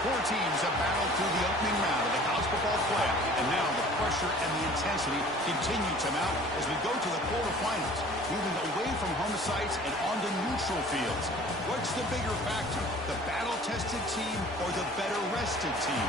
Four teams have battled through the opening round of the college football playoff, and now the pressure and the intensity continue to mount as we go to the quarterfinals, moving away from home sites and onto neutral fields. What's the bigger factor, the battle-tested team or the better-rested team?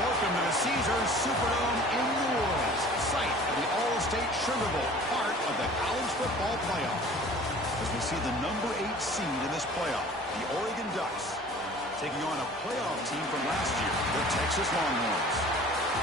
Welcome to the Caesars Superdome in New Orleans, site of the All-State Sugar Bowl, part of the college football playoff. As we see the number 8 seed in this playoff, the Oregon Ducks, taking on a playoff team from last year, the Texas Longhorns.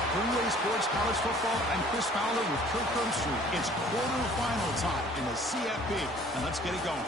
Greenway Sports College Football, I'm Chris Fowler with Kirk Herbstreit. It's quarterfinal time in the CFP, and let's get it going.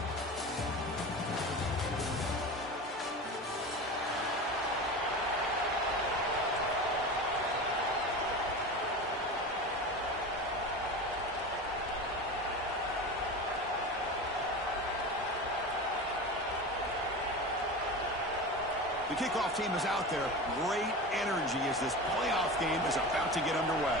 The kickoff team is out there. Great energy as this playoff game is about to get underway.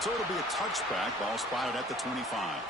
So it'll be a touchback. Ball spotted at the 25.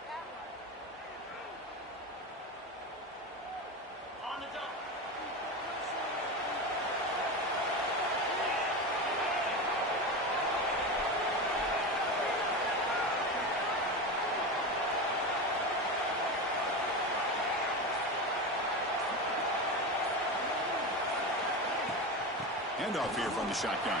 Handoff here from the shotgun.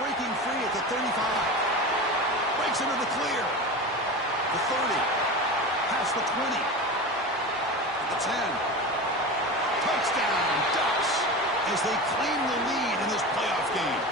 Breaking free at the 35. Breaks into the clear. The 30. Past the 20. The 10. Touchdown, Ducks, as they claim the lead in this playoff game.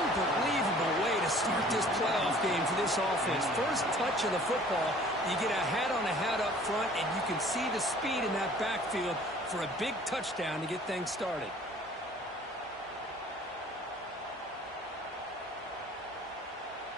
Unbelievable way to start this playoff game for this offense. First touch of the football, you get a hat on a hat up front, and you can see the speed in that backfield for a big touchdown to get things started.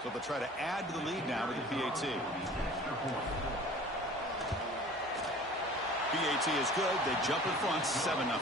So they'll try to add to the lead now with the PAT. PAT is good. They jump in front, 7-0.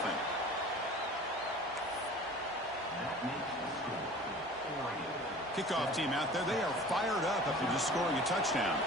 Kickoff team out there. They are fired up after just scoring a touchdown.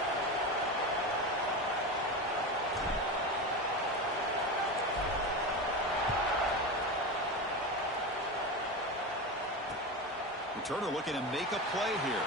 Returner looking to make a play here.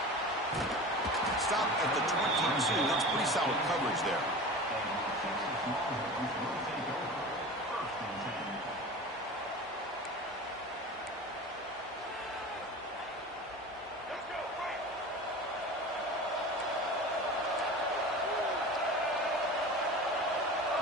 Stop at the 22. That's pretty solid coverage there.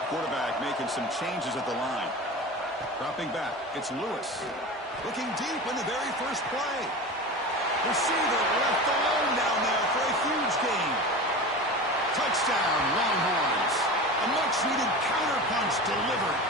Quarterback making some changes at the line. Dropping back. It's Lewis. Looking deep in the very first play. Receiver left alone down there for a huge gain. Touchdown, Longhorns. A much-needed counterpunch delivered.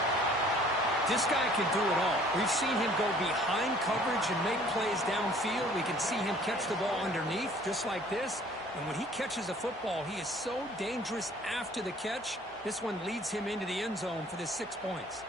This guy can do it all. We've seen him go behind coverage and make plays downfield. We can see him catch the ball underneath, just like this. And when he catches the football, he is so dangerous after the catch. This one leads him into the end zone for the 6 points.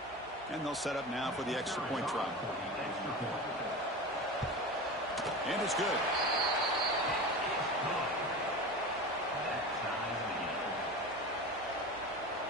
And they'll set up now for the extra point try. And it's good.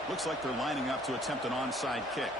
Looks like they're lining up to attempt an onside kick.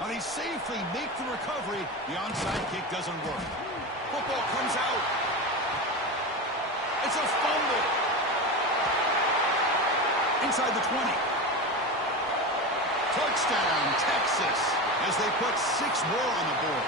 Now they safely make the recovery. The onside kick doesn't work. Football comes out. It's a fumble. Inside the 20. Touchdown, Texas, as they put 6 more on the board.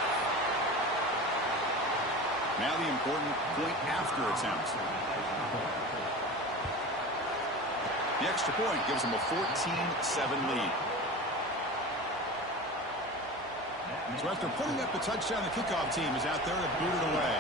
Now the important point after attempt. The extra point gives them a 14-7 lead. So after putting up the touchdown, the kickoff team is out there to boot it away.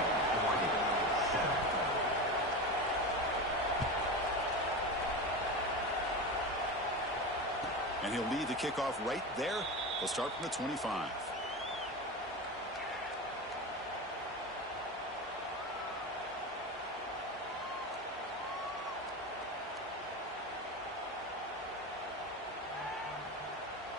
And he'll lead the kickoff right there. They'll start from the 25.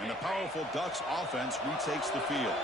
And the powerful Ducks offense retakes the field.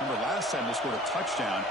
Remember, last time they scored a touchdown.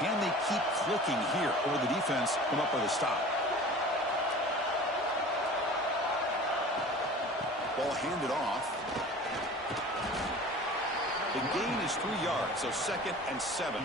Can they keep clicking here, or will the defense come up with a stop? Ball handed off. The gain is 3 yards, so 2nd and 7.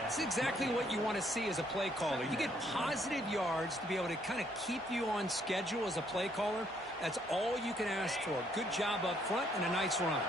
That's exactly what you want to see as a play caller. You get positive yards to be able to kind of keep you on schedule as a play caller. That's all you can ask for. Good job up front and a nice run.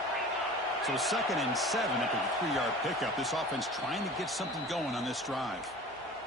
So 2nd and 7 after the 3-yard pickup. This offense trying to get something going on this drive.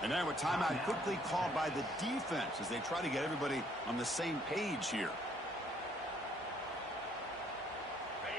And now a timeout quickly called by the defense as they try to get everybody on the same page here.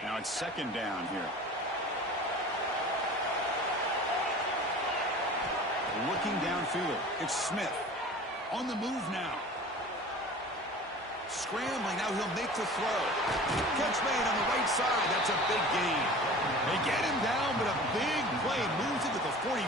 Now it's 2nd down here. Looking downfield. It's Smith. On the move now. Scrambling. Now he'll make the throw. Catch made on the right side. That's a big gain. They get him down, but a big play moves it to the 45.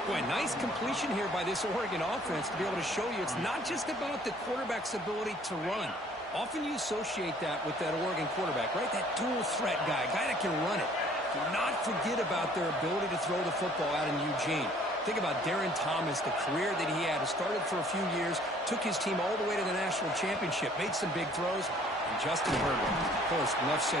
Boy, nice completion here by this Oregon offense to be able to show you it's not just about the quarterback's ability to run. Often you associate that with that Oregon quarterback, right? That dual threat guy that can run it. Do not forget about their ability to throw the football out in Eugene. Think about Darren Thomas, the career that he had. He started for a few years, took his team all the way to the national championship, made some big throws. And Justin Herbert, of course, enough said,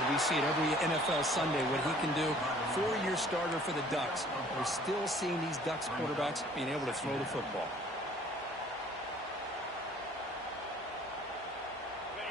we see it every NFL Sunday what he can do. 4-year starter for the Ducks. We're still seeing these Ducks quarterbacks being able to throw the football.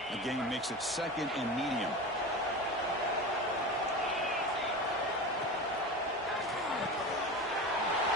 The game makes it 2nd and medium.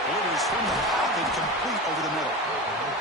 Delivers from the pocket, complete over the middle.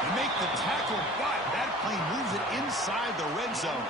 They make the tackle, but that play moves it inside the red zone.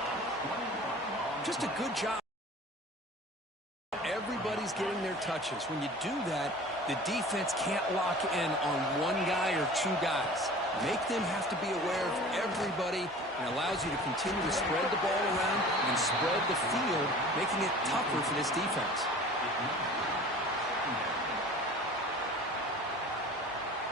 Just a good job. Everybody's getting their touches. When you do that, the defense can't lock in on one guy or 2 guys. Make them have to be aware of everybody, and allows you to continue to spread the ball around and spread the field, making it tougher for this defense.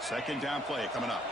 Second down play coming up.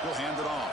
He'll hand it off.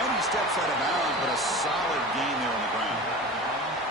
And he steps out of bounds, but a solid gain there on the ground.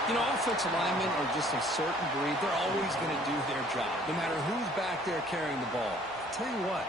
You know, offensive linemen are just a certain breed. They're always going to do their job, no matter who's back there carrying the ball. I'll tell you what,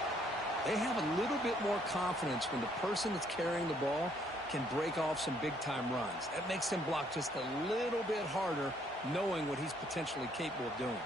they have a little bit more confidence when the person that's carrying the ball can break off some big-time runs. That makes them block just a little bit harder, knowing what he's potentially capable of doing.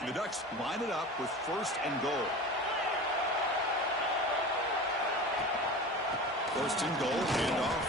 And the Ducks line it up with 1st and goal. 1st and goal, handoff.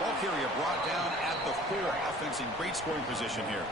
Ball carrier brought down at the 4. Offense in great scoring position here.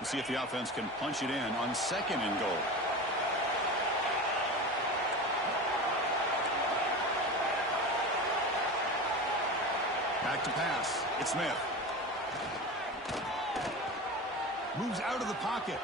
We'll see if the offense can punch it in on 2nd and goal. Back to pass. It's Smith. Moves out of the pocket.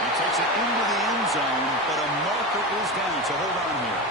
He takes it into the end zone, but a marker is down, so hold on here.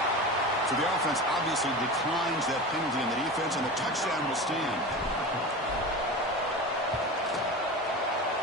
So the offense obviously declines that penalty in the defense, and the touchdown will stand.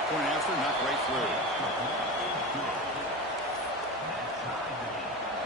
Point after, knocked right through.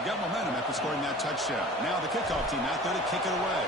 Got momentum after scoring that touchdown. Now the kickoff team out there to kick it away.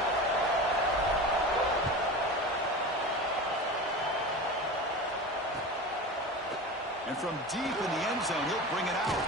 And from deep in the end zone, he'll bring it out.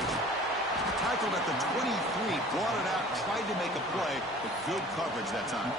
Tackled at the 23, brought it out, tried to make a play, but good coverage that time.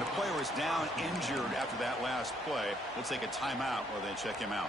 The player is down injured after that last play. We'll take a timeout while they check him out.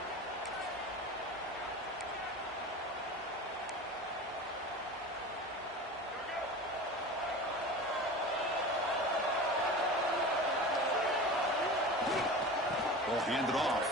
Ball handed off.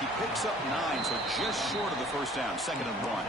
He picks up 9, so just short of the 1st down. 2nd and 1.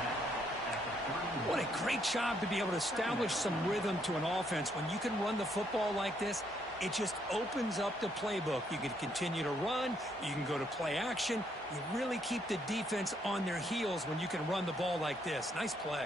What a great job to be able to establish some rhythm to an offense. When you can run the football like this, it just opens up the playbook. You can continue to run. You can go to play action. You really keep the defense on their heels when you can run the ball like this. Nice play.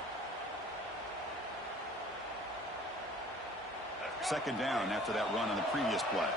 Second down after that run on the previous play.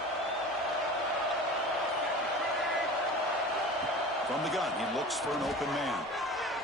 From the gun, he looks for an open man.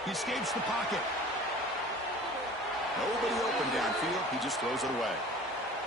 He escapes the pocket. Nobody open downfield. He just throws it away.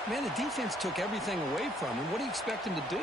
Man, the defense took everything away from him. What do you expect him to do?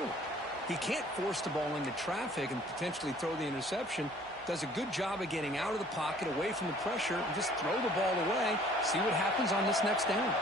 He can't force the ball into traffic and potentially throw the interception. Does a good job of getting out of the pocket, away from the pressure, and just throw the ball away. See what happens on this next down.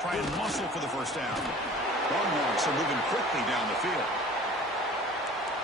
Try and muscle for the first down. Longhorns are moving quickly down the field.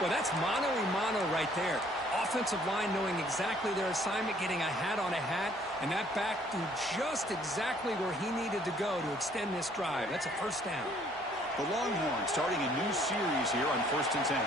Well, that's mano-a-mano right there. Offensive line knowing exactly their assignment, getting a hat on a hat, and that back threw just exactly where he needed to go to extend this drive. That's a first down. The Longhorns starting a new series here on 1st and 10.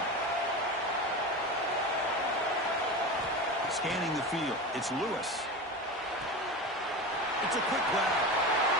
Scanning the field, it's Lewis. It's a quick grab.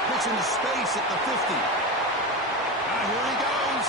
Puts into space at the 50. Now here he goes.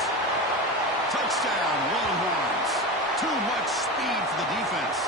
Touchdown, Longhorns. Too much speed for the defense.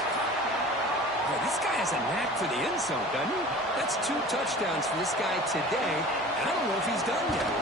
Well, this guy has a knack for the end zone, doesn't he? That's 2 touchdowns for this guy today. I don't know if he's done yet.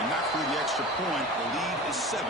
And not through the extra point. The lead is 7,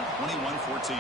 21-14.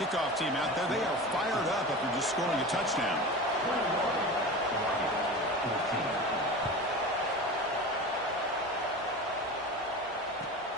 Kickoff team out there. They are fired up after just scoring a touchdown.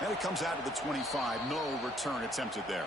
And it comes out to the 25. No return attempted there.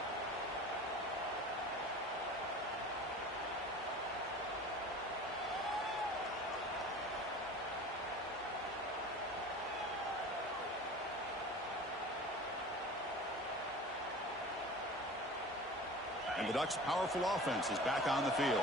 And the Ducks' powerful offense is back on the field.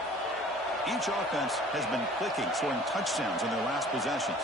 Each offense has been clicking, scoring touchdowns in their last possessions.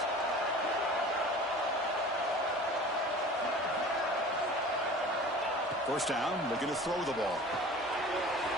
First down, looking to throw the ball.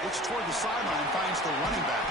Looks toward the sideline, finds the running back.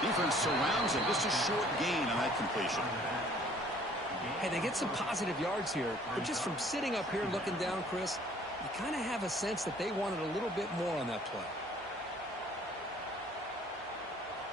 Defense surrounds him. Just a short gain on that completion. Hey, they get some positive yards here, but just from sitting up here looking down, Chris, you kind of have a sense that they wanted a little bit more on that play.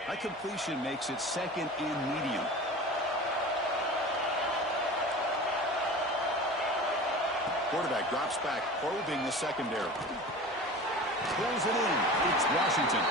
That completion makes it 2nd and medium. Quarterback drops back, probing the secondary. Pulls it in. It's Washington.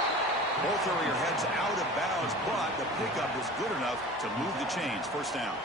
Both area heads out of bounds, but the pickup is good enough to move the chains. First down.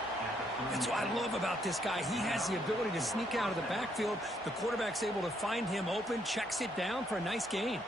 That's what I love about this guy. He has the ability to sneak out of the backfield. The quarterback's able to find him open, checks it down for a nice gain.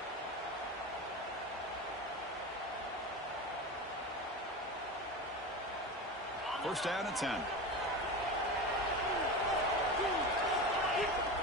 First down and 10.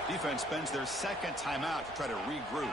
Defense spends their 2nd timeout to try to regroup.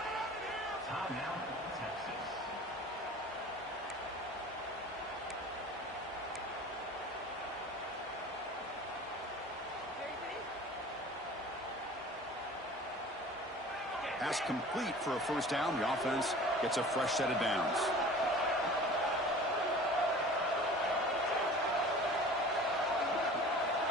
Pass complete for a first down. The offense gets a fresh set of downs.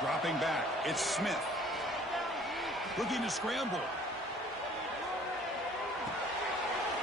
Dropping back, it's Smith. Looking to scramble.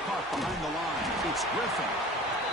Caught behind the line. It's Griffin.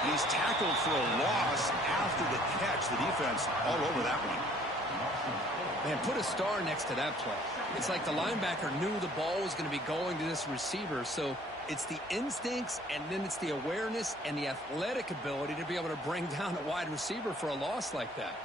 And he's tackled for a loss after the catch. The defense all over that one. Man, put a star next to that play. It's like the linebacker knew the ball was going to be going to this receiver. So it's the instincts, and then it's the awareness and the athletic ability to be able to bring down a wide receiver for a loss like that.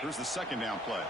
Here's the 2nd down play.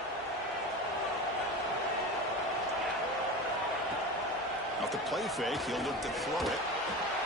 Off the play fake, he'll look to throw it.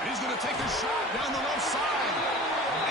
And he's going to take a shot down the left side.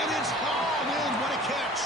And it's hauled in. What a catch.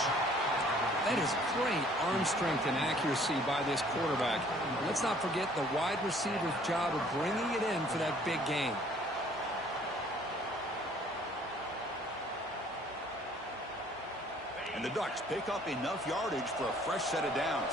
That is great arm strength and accuracy by this quarterback. And let's not forget the wide receiver's job of bringing it in for that big gain. And the Ducks pick up enough yardage for a fresh set of downs.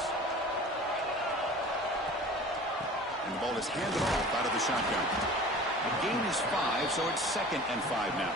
And the ball is handed off out of the shotgun. The gain is 5, so it's 2nd and 5 now.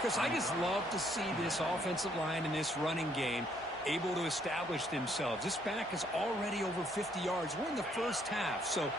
Chris, I just love to see this offensive line in this running game able to establish themselves. This back is already over 50 yards. We're in the first half, so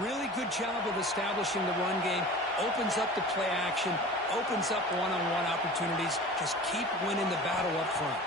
really good job of establishing the run game. Opens up the play action, opens up one-on-one opportunities. Just keep winning the battle up front.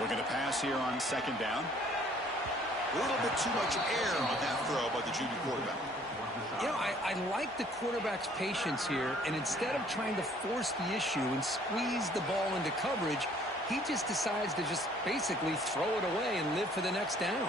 Looking to pass here on 2nd down. A little bit too much air on that throw by the junior quarterback. You know, I like the quarterback's patience here, and instead of trying to force the issue and squeeze the ball into coverage, he just decides to just basically throw it away and live for the next down.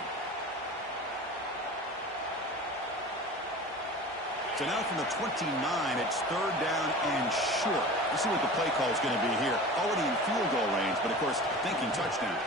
So now from the 29, it's 3rd down and short. Let's see what the play call is going to be here. Already in field goal range, but of course, thinking touchdown.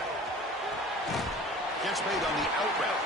Catch made on the out route.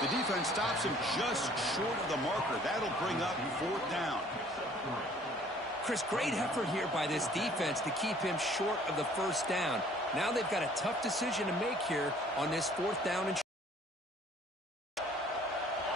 The defense stops him just short of the marker. That'll bring up 4th down. Chris, great effort here by this defense to keep him short of the 1st down. Now they've got a tough decision to make here on this 4th down and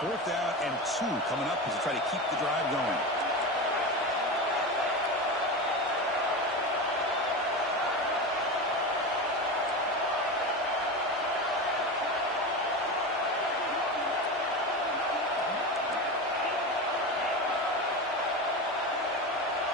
4th down and 2 coming up as they try to keep the drive going.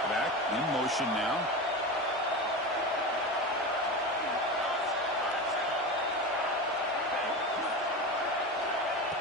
Back in motion now.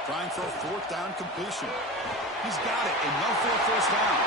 Trying for a 4th down completion. He's got it, enough for a 1st down.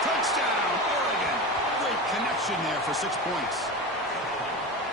Touchdown, Oregon. Great connection there for 6 points.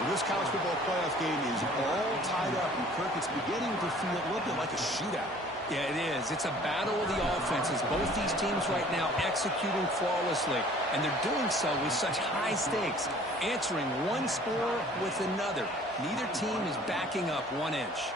Well, this college football playoff game is all tied up, and Kirk, it's beginning to feel a little bit like a shootout. Yeah, it is. It's a battle of the offenses. Both these teams right now executing flawlessly, and they're doing so with such high stakes, answering one score with another. Neither team is backing up 1 inch.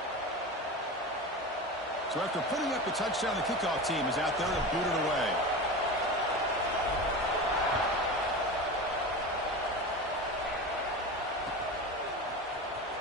So after putting up the touchdown, the kickoff team is out there to boot it away.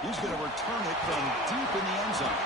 He's going to return it from deep in the end zone.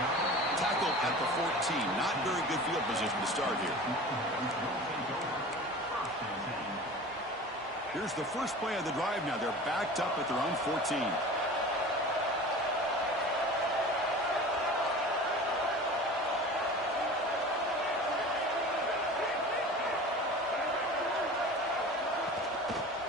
Tackled at the 14. Not very good field position to start here. Here's the first play of the drive now. They're backed up at their own 14.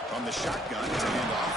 From the shotgun, it's a handoff.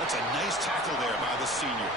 That's a nice tackle there by the senior.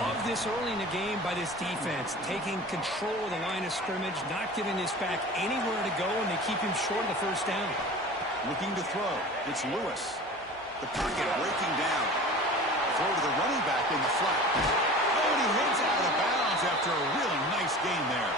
Love this early in the game by this defense, taking control of the line of scrimmage, not giving this back anywhere to go, and they keep him short of the 1st down. Looking to throw. It's Lewis. The pocket breaking down. Throw to the running back in the flat. Oh, and he hits out of bounds after a really nice gain there.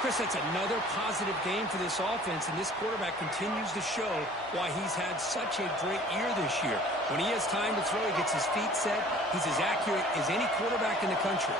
Chris, that's another positive game for this offense, and this quarterback continues to show why he's had such a great year this year. When he has time to throw, he gets his feet set. He's as accurate as any quarterback in the country.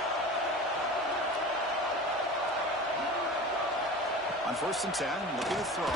On 1st and 10, looking to throw.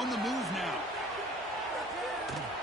On the move now.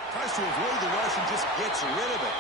Tries to avoid the rush and just gets rid of it.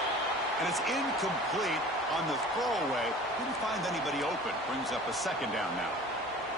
And it's incomplete on the throwaway. Didn't find anybody open. Brings up a 2nd down now.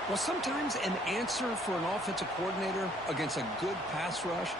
Well, sometimes an answer for an offensive coordinator against a good pass rush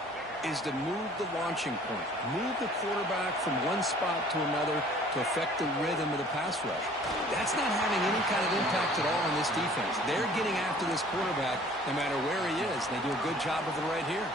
is to move the launching point. Move the quarterback from one spot to another to affect the rhythm of the pass rush. That's not having any kind of impact at all on this defense. They're getting after this quarterback no matter where he is. They do a good job of it right here.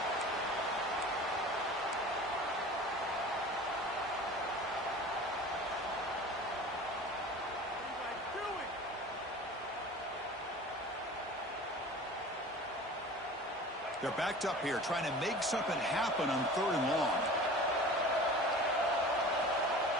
They're backed up here, trying to make something happen on 3rd and long.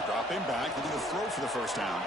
Drop him back, looking to throw for the 1st down.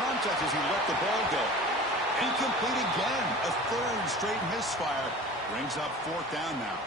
Contact as he let the ball go. Incomplete again. A 3rd straight misfire. Brings up 4th down now.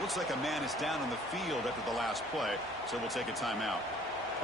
Looks like a man is down on the field after the last play, so we'll take a timeout.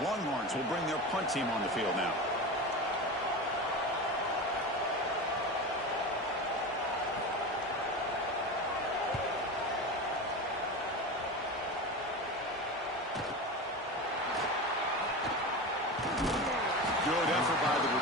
Longhorns will bring their punt team on the field now.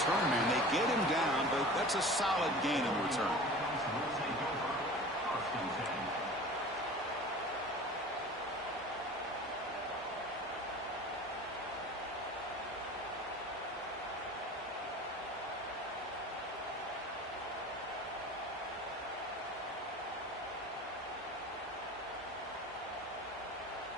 return man. They get him down, but that's a solid gain in return.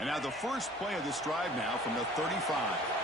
And now the first play of this drive now from the 35.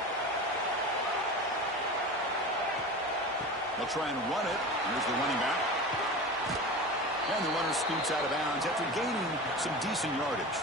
They'll try and run it. Here's the running back. And the runner scoots out of bounds after gaining some decent yardage.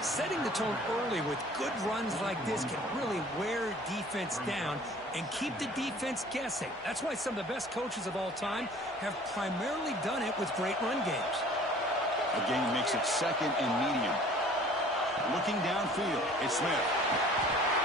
Setting the tone early with good runs like this can really wear defense down and keep the defense guessing. That's why some of the best coaches of all time have primarily done it with great run games. A gain makes it second and medium. Looking downfield, it's Smith.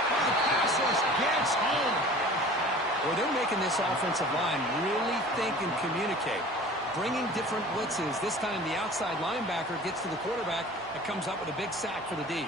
The pass rush gets home. Well, they're making this offensive line really think and communicate. Bringing different blitzes. This time the outside linebacker gets to the quarterback and comes up with a big sack for the D.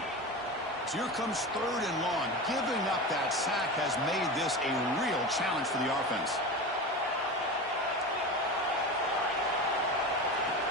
So here comes third and long. Giving up that sack has made this a real challenge for the offense.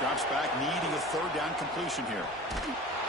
Drops back, needing a third down completion here.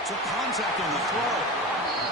Took contact on the throw.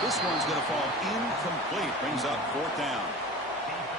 This one's going to fall incomplete. Brings up fourth down.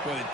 Good.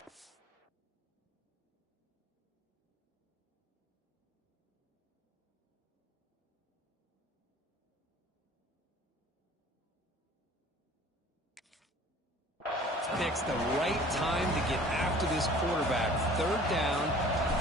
Picks the right time to get after this quarterback. Third down,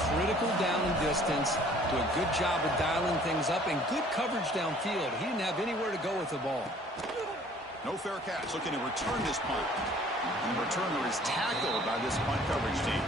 critical down and distance. Do a good job of dialing things up and good coverage downfield. He didn't have anywhere to go with the ball. No fair catch. Looking to return this punt. And the returner is tackled by this punt coverage team.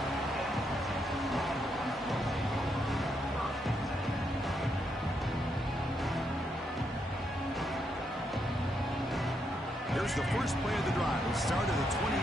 Here's the first play of the drive. It started at 28.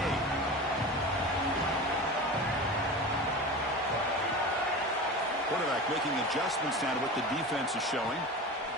Quarterback making adjustments now to what the defense is showing.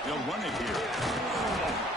They'll run it here.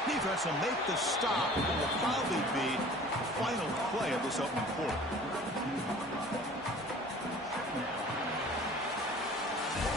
Defense will make the stop. It will probably be the final play of this opening quarter.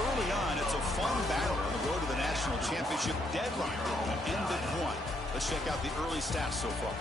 Early on, it's a fun battle on the road to the national championship deadline. The end of one. Let's check out the early stats so far.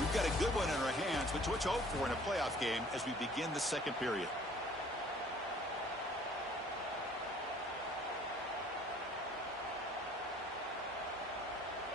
We've got a good one in our hands, but what you hope for in a playoff game as we begin the second period.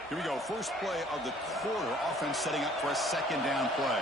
Here we go. First play of the quarter. Offense setting up for a second down play.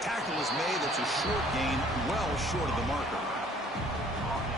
Tackle is made. It's a short gain, well short of the marker.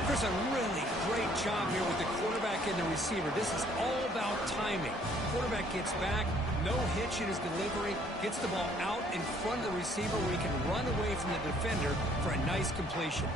There's a really great job here with the quarterback and the receiver. This is all about timing. Quarterback gets back, no hitch in his delivery, gets the ball out in front of the receiver where he can run away from the defender for a nice completion.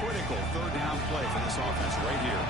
Critical third down play for this offense right here.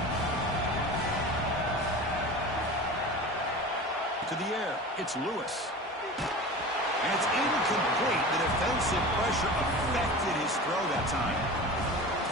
To the air, it's Lewis. And it's incomplete. The defensive pressure affected his throw that time.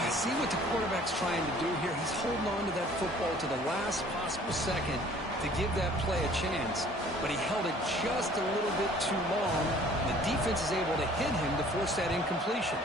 I see what the quarterback's trying to do here. He's holding on to that football to the last possible second to give that play a chance. But he held it just a little bit too long. The defense is able to hit him to force that incompletion.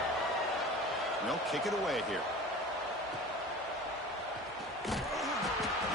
They'll kick it away here.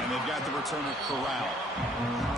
And they've got the returner corralled.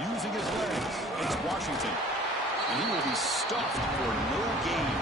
Using his legs, it's Washington. And he will be stuffed for no gain.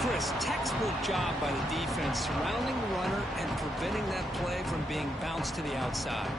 Chris, textbook job by the defense surrounding the runner and preventing that play from being bounced to the outside.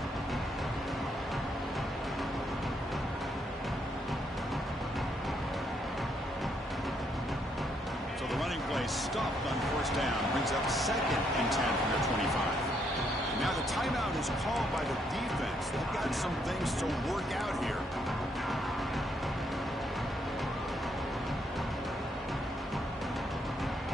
So the running play stopped on first down. Brings up 2nd and 10 from their 25. Now the timeout is called by the defense. They've got some things to work out here.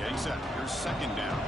Getting set. Here's 2nd down.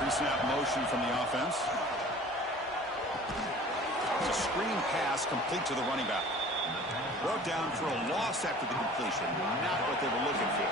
Pre-snap motion from the offense. It's a screen pass complete to the running back. Brought down for a loss after the completion. Not what they were looking for.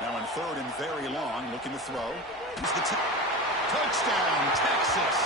Now in 3rd and very long, looking to throw. He's the touchdown, Texas.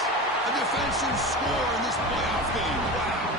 A defensive score in this playoff game. Wow.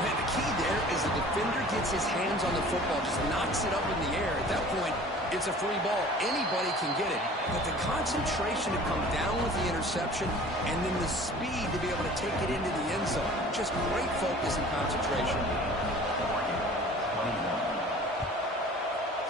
Man, the key there is the defender gets his hands on the football, just knocks it up in the air. At that point, it's a free ball. Anybody can get it. But the concentration to come down with the interception and then the speed to be able to take it into the end zone. Just great focus and concentration.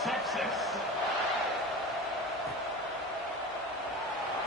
Texas.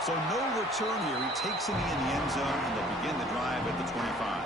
So no return here. He takes him in the end zone, and they'll begin the drive at the 25.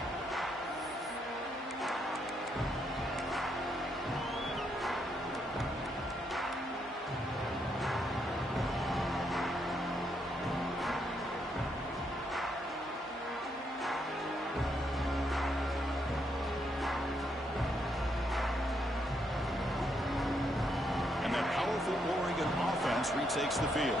And that powerful Oregon offense retakes the field.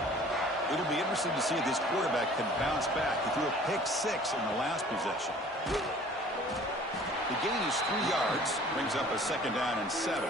It'll be interesting to see if this quarterback can bounce back. He threw a pick-6 in the last possession. The gain is 3 yards, brings up a 2nd down and 7.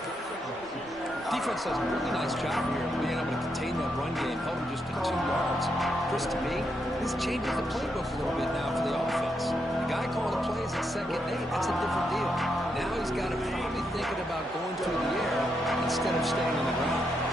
Defense does a really nice job here of being able to contain that run game, held him just to 2 yards. Chris, to me, this changes the playbook a little bit now for the offense. The guy calling the plays at 2nd and 8, that's a different deal. Now he's got to probably thinking about going through the air instead of staying on the ground.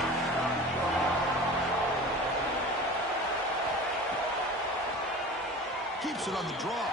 Keeps it on the draw.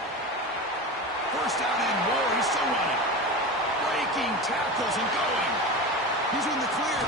First down and more. He's still running. Breaking tackles and going. He's in the clear.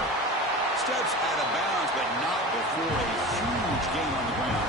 Steps out of bounds, but not before a huge gain on the ground.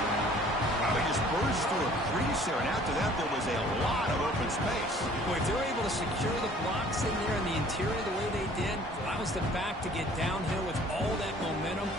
Wow, he just burst through a crease there, and after that, there was a lot of open space. Boy, if they're able to secure the blocks in there in the interior the way they did, allows the back to get downhill with all that momentum.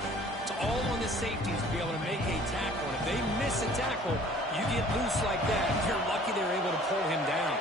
It's all on the safeties to be able to make a tackle. And if they miss a tackle, you get loose like that. You're lucky they're able to pull him down.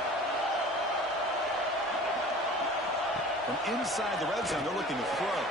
From inside the red zone, they're looking to throw.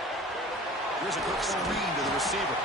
Here's a quick screen to the receiver.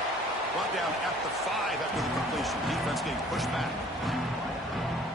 Brought down at the 5 after the completion. Defense getting pushed back.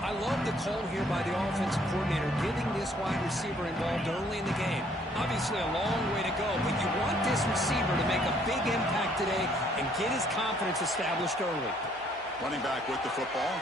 I love the call here by the offensive coordinator, getting this wide receiver involved early in the game. Obviously a long way to go, but you want this receiver to make a big impact today and get his confidence established early. Running back with the football.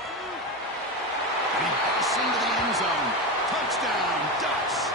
And he busts into the end zone. Touchdown, Ducks.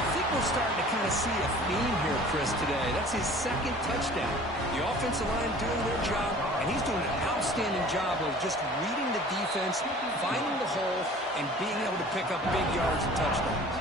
I think we're starting to kind of see a theme here, Chris, today. That's his 2nd touchdown. The offensive line doing their job, and he's doing an outstanding job of just reading the defense, finding the hole, and being able to pick up big yards and touchdowns.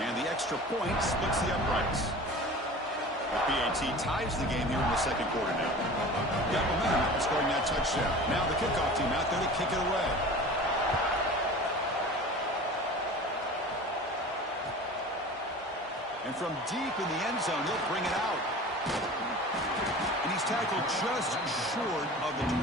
And the extra point splits the uprights. The PAT ties the game here in the 2nd quarter now. Got momentum scoring that touchdown. Now the kickoff team out there to kick it away. And from deep in the end zone, they'll bring it out. And he's tackled just short of the 25.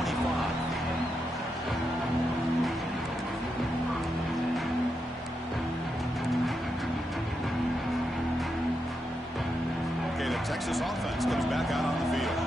Okay, the Texas offense comes back out on the field.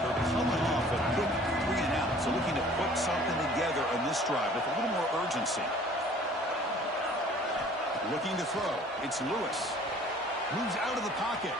They're coming off a quick 3 and out, so looking to put something together on this drive with a little more urgency. Looking to throw. It's Lewis. Moves out of the pocket.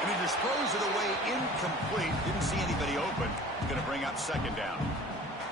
And he just throws it away incomplete. Didn't see anybody open. Going to bring up 2nd down.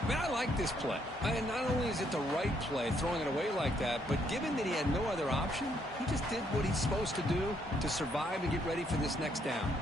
Man, I like this play. And not only is it the right play, throwing it away like that, but given that he had no other option, he just did what he's supposed to do to survive and get ready for this next down.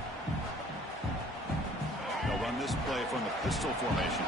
They'll run this play from the pistol formation.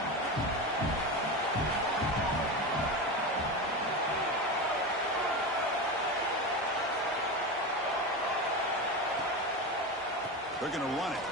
They're going to run it.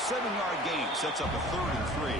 7-yard gain sets up a 3rd and 3.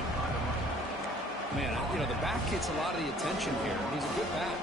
Man, you know, the back gets a lot of the attention here. He's a good back.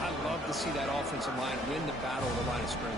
I love to see that offensive line win the battle of the line of scrimmage.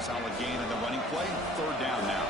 Solid gain in the running play. 3rd down now.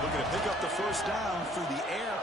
Looking to pick up the 1st down through the air.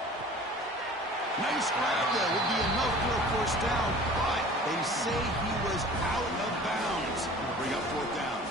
Nice grab there. Would be enough for a 1st down, but they say he was out of bounds. Bring up 4th down.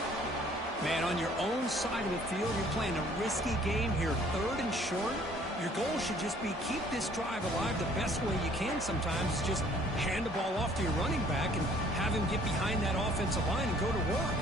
Man, on your own side of the field, you're playing a risky game here. 3rd and short. Your goal should just be keep this drive alive the best way you can sometimes. Is just hand the ball off to your running back and have him get behind that offensive line and go to work.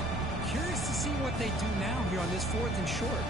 Curious to see what they do now here on this 4th and short.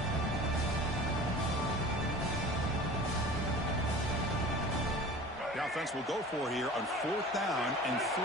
The offense will go for here on 4th down and 3.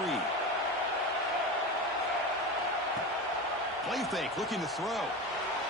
Play fake, looking to throw.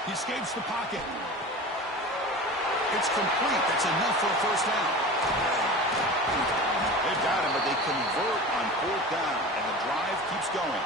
He escapes the pocket. It's complete. That's enough for a 1st down. They've got him, but they convert on 4th down, and the drive keeps going.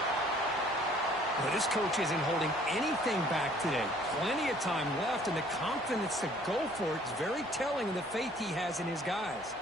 Well, this coach isn't holding anything back today. Plenty of time left, and the confidence to go for it is very telling of the faith he has in his guys.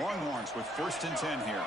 Longhorns with 1st and 10 here.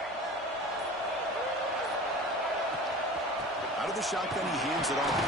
Out of the shotgun, he hands it off.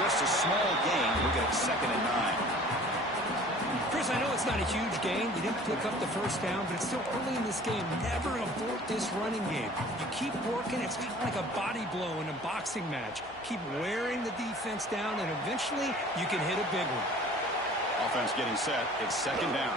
Just a small gain. We're getting 2nd and 9. Chris, I know it's not a huge gain. You didn't pick up the 1st down, but it's still early in this game. Never abort this running game. You keep working. It's kind of like a body blow in a boxing match. Keep wearing the defense down, and eventually you can hit a big one. Offense getting set. It's 2nd down.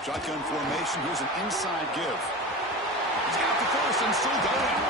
Shotgun formation. Here's an inside give. He's got the 1st and still going.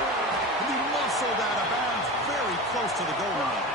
He muscled out of bounds very close to the goal line.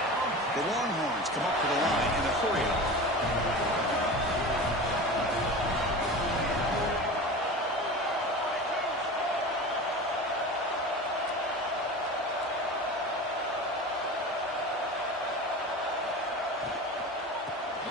The Longhorns come up to the line in a hurry-up.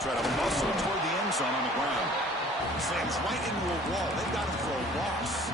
Try to muscle toward the end zone on the ground. Slams right into a wall. They've got him for a loss.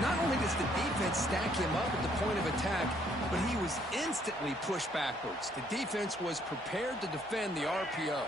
Not only does the defense stack him up at the point of attack, but he was instantly pushed backwards. The defense was prepared to defend the RPO.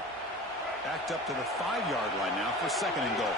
Backed up to the 5-yard line now for 2nd and goal.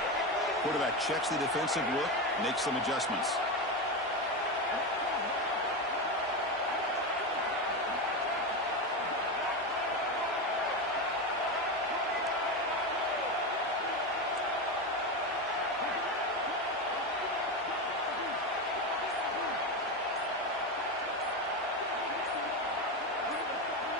Quarterback checks the defensive look, makes some adjustments.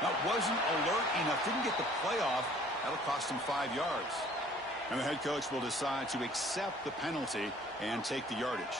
That wasn't alert enough. Didn't get the playoff. That'll cost him 5 yards. And the head coach will decide to accept the penalty and take the yardage.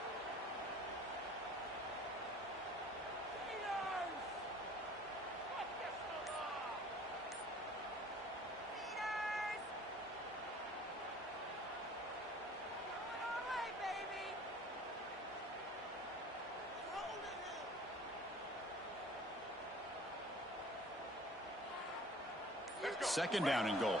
Second down and goal.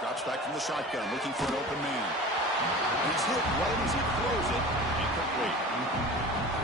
Drops back from the shotgun, looking for an open man. And he's hit right as he throws it. Incomplete.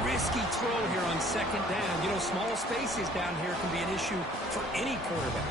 Risky throw here on 2nd down. You know, small spaces down here can be an issue for any quarterback.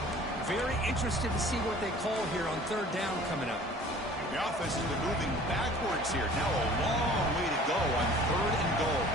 Very interested to see what they call here on 3rd down coming up. The offense has been moving backwards here. Now a long way to go on 3rd and goal.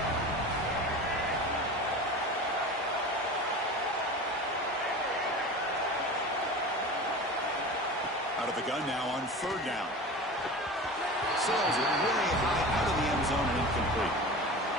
Out of the gun now on 3rd down. Sails it way high out of the end zone and incomplete.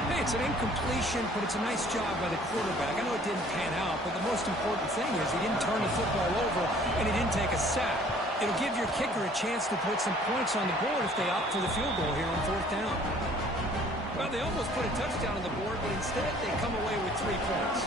Hey, it's an incompletion, but it's a nice job by the quarterback. I know it didn't pan out, but the most important thing is he didn't turn the football over and he didn't take a sack. It'll give your kicker a chance to put some points on the board if they opt for the field goal here on 4th down. Well, they almost put a touchdown on the board, but instead they come away with 3 points.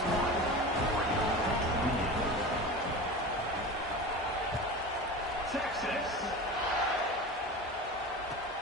Texas.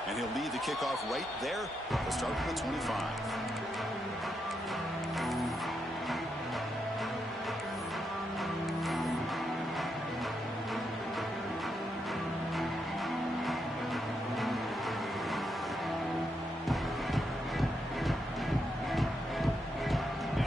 And he'll lead the kickoff right there. They'll start from the 25.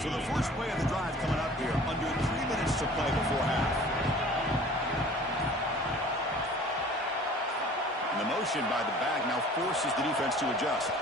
So the first play of the drive coming up here. Under 3 minutes to play before half. The motion by the back now forces the defense to adjust.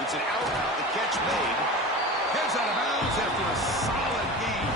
It's an out route. The catch made. Heads out of bounds after a solid gain.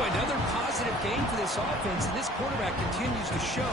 Boy, another positive gain for this offense, and this quarterback continues to show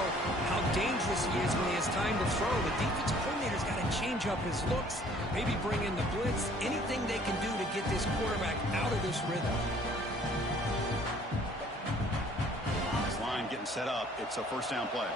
how dangerous he is when he has time to throw. The defensive coordinator's got to change up his looks, maybe bring in the blitz, anything they can do to get this quarterback out of this rhythm. This line getting set up. It's a 1st down play.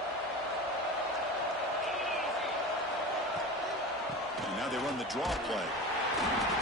And now they run the draw play.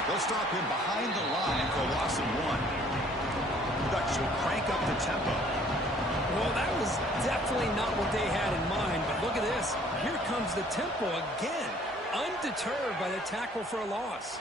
They'll stop him behind the line for a loss of 1. Ducks will crank up the tempo. Well, that was definitely not what they had in mind, but look at this. Here comes the tempo again, undeterred by the tackle for a loss.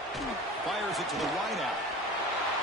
Fires it to the right out.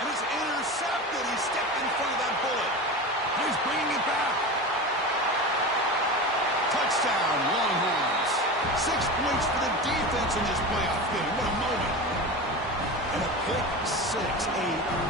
And it's intercepted. He stepped in front of that bullet. He's bringing it back. Touchdown, Longhorns. 6 points for the defense in this playoff game. What a moment. And a pick 6, a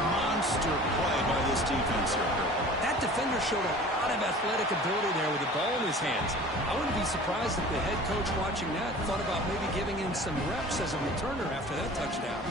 monster play by this defense here. That defender showed a lot of athletic ability there with the ball in his hands. I wouldn't be surprised if the head coach watching that thought about maybe giving him some reps as a returner after that touchdown.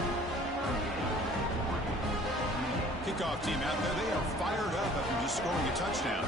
Kickoff team out there, they are fired up after just scoring a touchdown.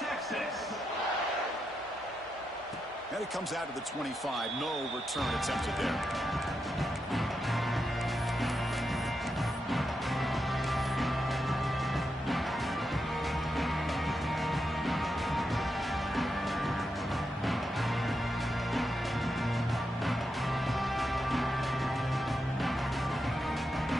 Texas. And it comes out of the 25. No return attempted there.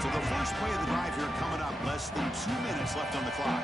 So the first play of the drive here coming up. Less than 2 minutes left on the clock.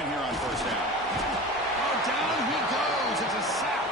Here on 1st down. Oh, down he goes. It's a sack.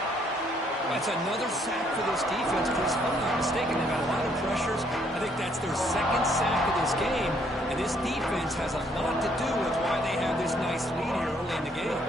That's another sack for this defense, Chris. If I'm not mistaken, they've had a lot of pressures. I think that's their 2nd sack of this game, and this defense has a lot to do with why they have this nice lead here early in the game.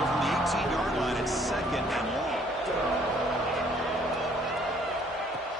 So from the 18-yard line, it's 2nd and long.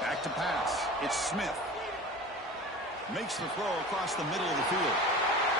Back to pass. It's Smith. Makes the throw across the middle of the field.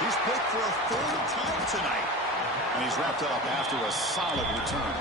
He's picked for a 3rd time tonight. And he's wrapped up after a solid return.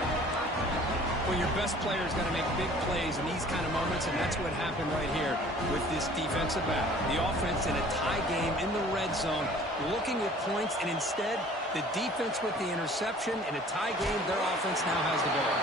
Well, your best player is going to make big plays in these kind of moments, and that's what happened right here with this defensive back. The offense in a tie game in the red zone, looking at points, and instead, the defense with the interception. In a tie game, their offense now has the ball.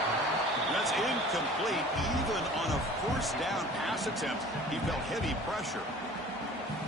That's incomplete. Even on a 1st down pass attempt, he felt heavy pressure.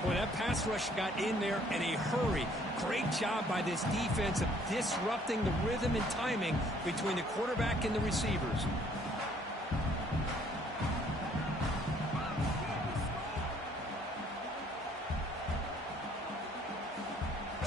Boy, that pass rush got in there in a hurry. Great job by this defense of disrupting the rhythm and timing between the quarterback and the receivers.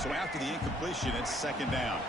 So after the incompletion, it's 2nd down.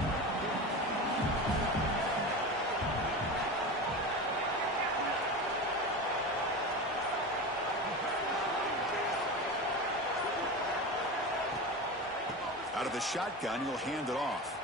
Out of the shotgun, he'll hand it off.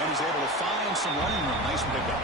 And he's able to find some running room. Nice pickup.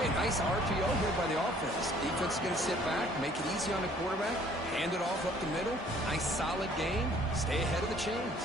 Hey, nice RPO here by the offense. Defense is going to sit back, make it easy on the quarterback, hand it off up the middle. Nice solid game. Stay ahead of the chains.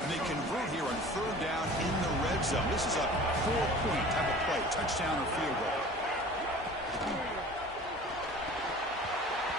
And they convert here on third down in the red zone. This is a 4-point type of play, touchdown or field goal.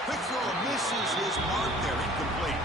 Quick throw misses his mark there, incomplete.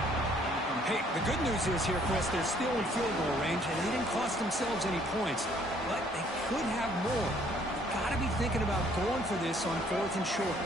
Hey, the good news is here, Chris, they're still in field goal range, and they didn't cost themselves any points. But they could have more. Got to be thinking about going for this on 4th and short.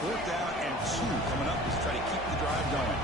4th down and 2 coming up to try to keep the drive going.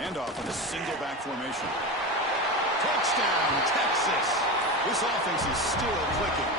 Handoff in a single back formation. Touchdown, Texas. This offense is still clicking.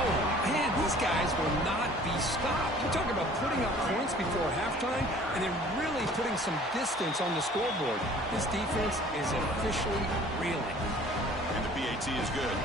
Oh, man, these guys will not be stopped. You talk about putting up points before halftime and then really putting some distance on the scoreboard. This defense is officially reeling. And the PAT is good.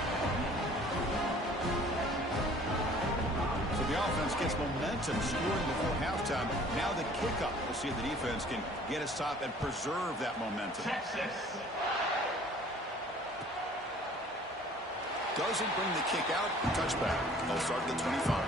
So the offense gets momentum scoring before halftime. Now the kickoff. We'll see if the defense can get a stop and preserve that momentum. Texas. Doesn't bring the kick out. Touchback. They'll start at the 25.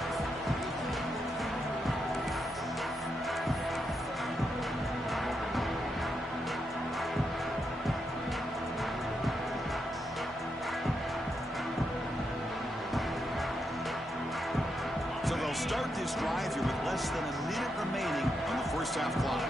So they'll start this drive here with less than a minute remaining on the first half clock.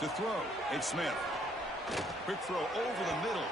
To throw, it's Smith. Quick throw over the middle.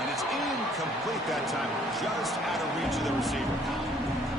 And it's incomplete that time, just out of reach of the receiver.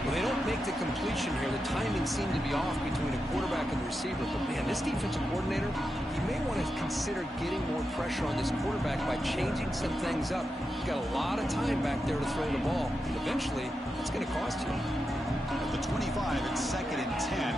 Well, they don't make the completion here. The timing seemed to be off between a quarterback and the receiver. But, man, this defensive coordinator, he may want to consider getting more pressure on this quarterback by changing some things up. He's got a lot of time back there to throw the ball. Eventually, it's going to cost you. At the 25, it's 2nd and 10.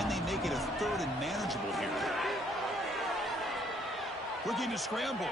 Can they make it a 3rd and manageable here? Looking to scramble.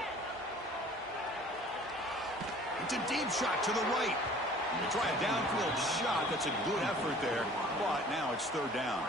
It's a deep shot to the right. They try a downfield shot. That's a good effort there. But now it's 3rd down.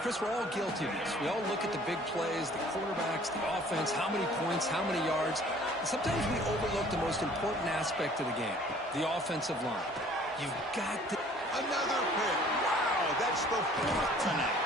Chris, we're all guilty of this. We all look at the big plays, the quarterbacks, the offense, how many points, how many yards. And sometimes we overlook the most important aspect of the game, the offensive line. You've got to... Another pick. Wow, that's the 4th tonight.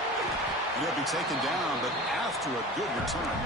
And he'll be taken down, but after a good return.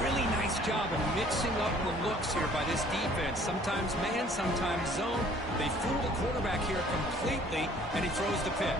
Really nice job of mixing up the looks here by this defense. Sometimes man, sometimes zone. They fool the quarterback here completely, and he throws the pick.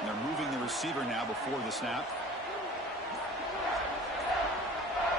And they're moving the receiver now before the snap.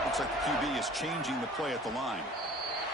Looks like the QB is changing the play at the line.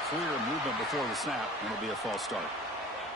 Clear movement before the snap, and it'll be a false start.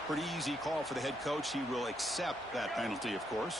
Pretty easy call for the head coach. He will accept that penalty, of course.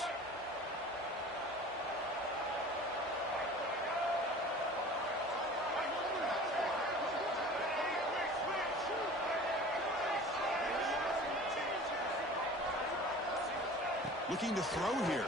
Looking to throw here.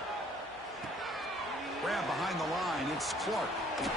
Grab behind the line. It's Clark. They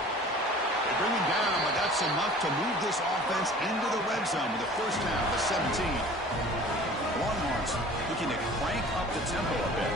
bring him down, but that's enough to move this offense into the red zone with the first half of 17. Longhorns looking to crank up the tempo a bit.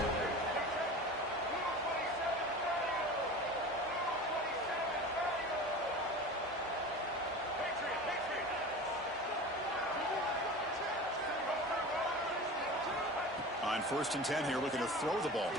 On 1st and 10 here, looking to throw the ball.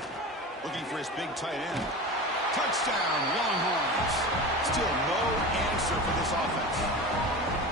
Looking for his big tight end. Touchdown, Longhorns. Still no answer for this offense.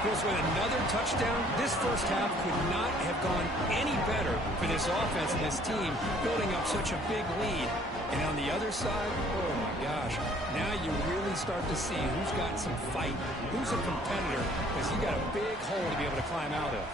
Chris, with another touchdown, this first half could not have gone any better for this offense and this team, building up such a big lead. And on the other side, oh my gosh, now you really start to see who's got some fight, who's a competitor, because you got a big hole to be able to climb out of.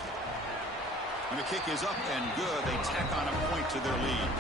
And the kick is up and good. They tack on a point to their lead.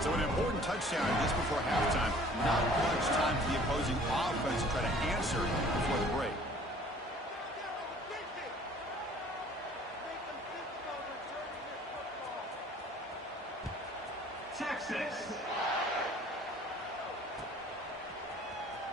So an important touchdown just before halftime. Not much time for the opposing offense to try to answer before the break. Texas.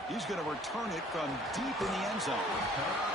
He's going to return it from deep in the end zone.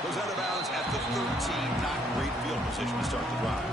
Goes out of bounds at the 13. Not great field position to start the drive.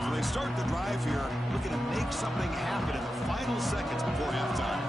So they start the drive here, looking to make something happen in the final seconds before halftime.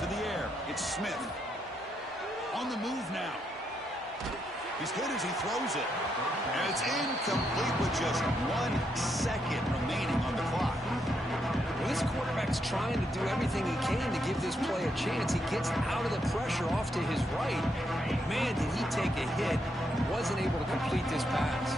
To the air, it's Smith. On the move now. He's hit as he throws it. And it's incomplete with just 1 second remaining on the clock. Well, this quarterback's trying to do everything he can to give this play a chance. He gets out of the pressure off to his right. Man, did he take a hit and wasn't able to complete this pass.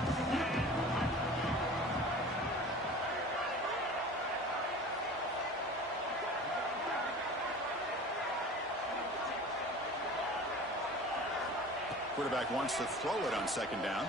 Quarterback wants to throw it on second down.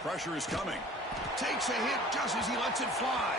Pressure is coming. Takes a hit just as he lets it fly.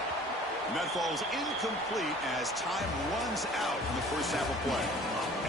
And that falls incomplete as time runs out in the first half of play.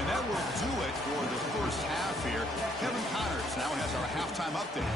And that will do it for the first half here. Kevin Connors now has our halftime update.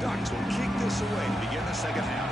Ducks will kick this away to begin the second half.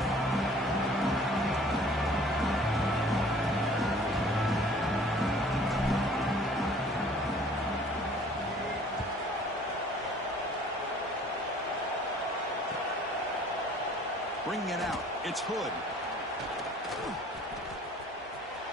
Bringing it out, it's Hood.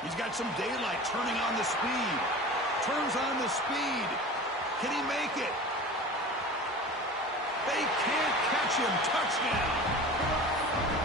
He's got some daylight, turning on the speed. Turns on the speed. Can he make it? They can't catch him. Touchdown.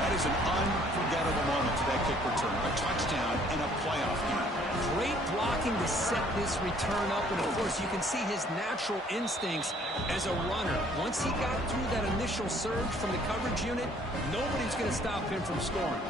That is an unforgettable moment to that kick return. A touchdown in a playoff game. Great blocking to set this return up. And, of course, you can see his natural instincts as a runner. Once he got through that initial surge from the coverage unit, nobody's going to stop him from scoring.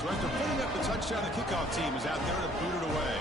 So after putting up the touchdown, the kickoff team is out there to boot it away.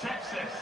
Texas.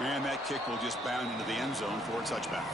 And that kick will just bound into the end zone for a touchback.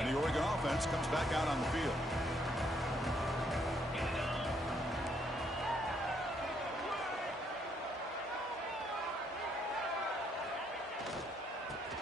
And the Oregon offense comes back out on the field.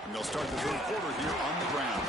And they'll start the third quarter here on the ground.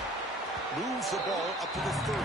Moves the ball up to the 30.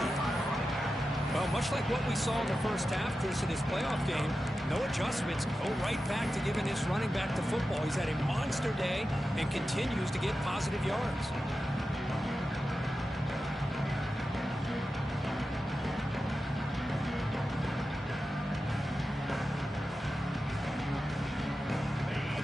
Well, much like what we saw in the first half, Chris, in his playoff game, no adjustments. Go right back to giving his running back the football. He's had a monster day and continues to get positive yards.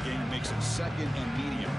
Again, makes it second and medium.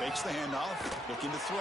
Fakes the handoff, looking to throw.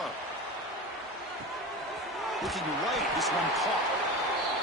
Looking right, this one caught.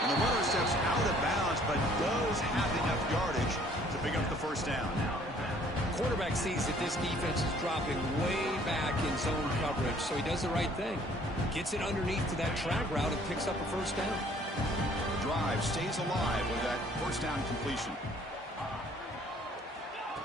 And the runner steps out of bounds, but does have enough yardage to pick up the first down. Quarterback sees that this defense is dropping way back in zone coverage, so he does the right thing. Gets it underneath to that track route and picks up a first down. The drive stays alive with that first down completion.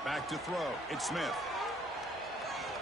Back to throw. It's Smith.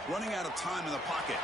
Running out of time in the pocket.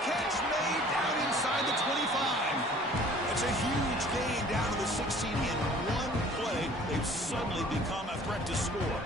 Catch made down inside the 25. It's a huge gain down to the 16 in one play. They've suddenly become a threat to score.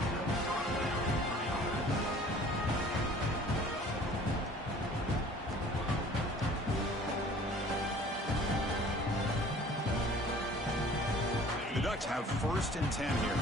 Ducks have 1st and 10 here.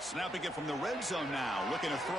Snapping it from the red zone now, looking to throw.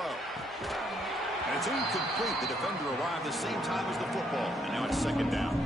And it's incomplete. The defender arrived the same time as the football, and now it's 2nd down.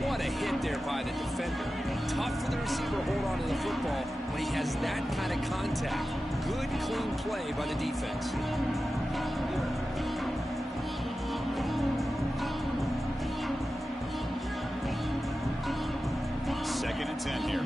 What a hit there by the defender. Tough for the receiver to hold on to the football when he has that kind of contact. Good, clean play by the defense. 2nd and 10 here.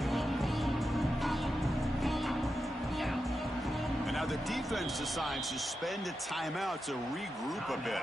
And now the defense decides to spend a timeout to regroup a bit.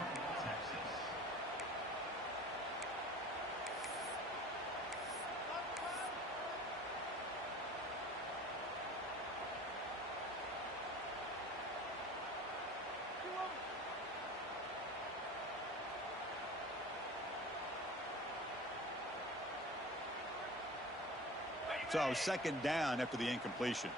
So 2nd down after the incompletion.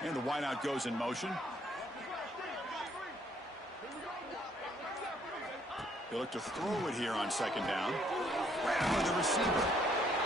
And the wideout goes in motion. He'll look to throw it here on 2nd down. Grab by the receiver.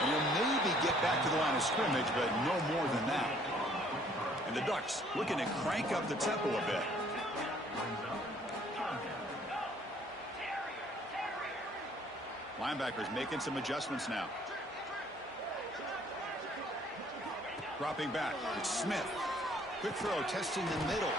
And he'll maybe get back to the line of scrimmage, but no more than that. And the Ducks looking to crank up the tempo a bit. Linebackers making some adjustments now. Dropping back. It's Smith. Quick throw, testing the middle.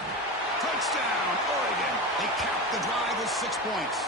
Touchdown, Oregon. They cap the drive with 6 points.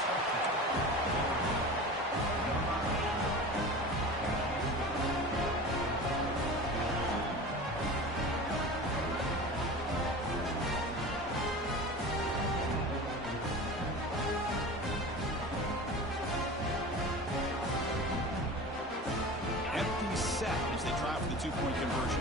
Empty set as they try for the 2-point conversion.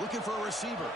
Looking for a receiver.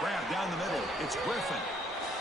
Grab down the middle. It's Griffin.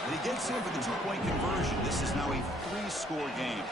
And he gets in for the 2-point conversion. This is now a 3-score game.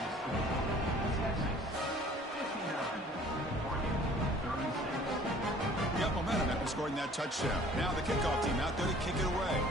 He got momentum after scoring that touchdown. Now the kickoff team out there to kick it away.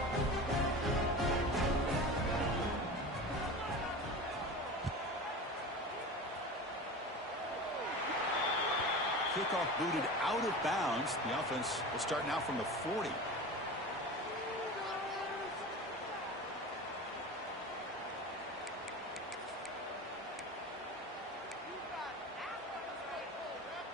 Kickoff booted out of bounds. The offense will start now from the 40.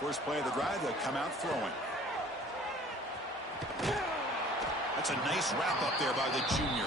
First play of the drive, they'll come out throwing. That's a nice wrap up there by the junior.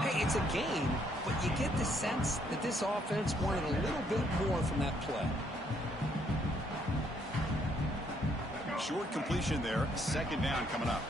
Hey, it's a game, but you get the sense that this offense wanted a little bit more from that play. Short completion there. 2nd down coming up.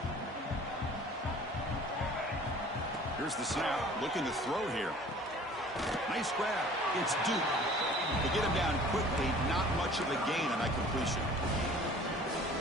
Here's the snap. Looking to throw here. Nice grab. It's Duke. They get him down quickly. Not much of a gain on that completion.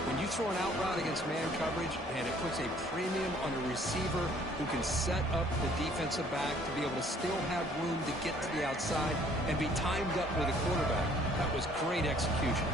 When you throw an out route against man coverage, and it puts a premium on a receiver who can set up the defensive back to be able to still have room to get to the outside and be timed up with a quarterback. That was great execution.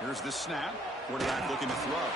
Here's the snap. Quarterback looking to throw.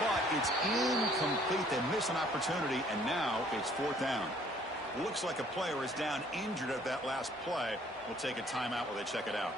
But it's incomplete. They miss an opportunity, and now it's 4th down. Looks like a player is down injured at that last play. We'll take a timeout while they check it out.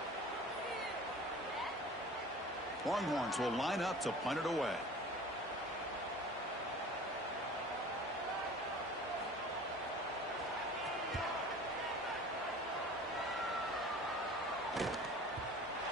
Longhorns will line up to punt it away.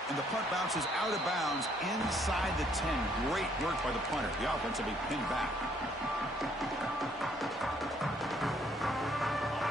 And the punt bounces out of bounds inside the 10. Great work by the punter. The offense will be pinned back.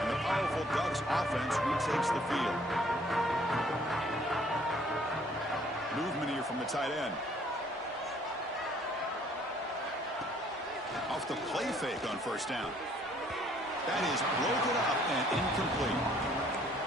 And the powerful Ducks offense retakes the field. Movement here from the tight end. Off the play fake on 1st down. That is broken up and incomplete.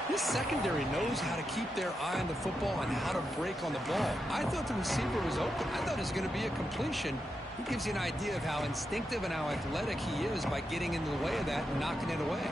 This secondary knows how to keep their eye on the football and how to break on the ball. I thought the receiver was open. I thought it was going to be a completion. He gives you an idea of how instinctive and how athletic he is by getting into the way of that and knocking it away.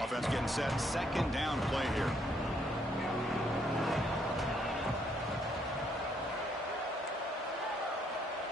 Offense getting set. Second down play here.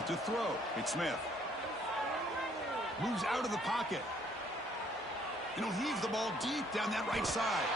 To throw, it's Smith. Moves out of the pocket. And he'll heave the ball deep down that right side.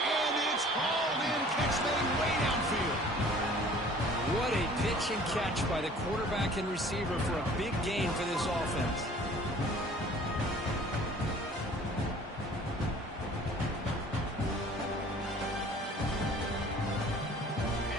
And it's hauled in, catch made way downfield. What a pitch and catch by the quarterback and receiver for a big gain for this offense.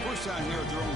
First down here at their own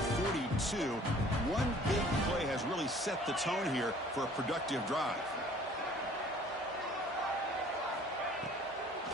42. One big play has really set the tone here for a productive drive.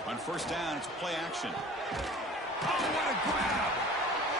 On first down, it's play action. Oh, what a grab!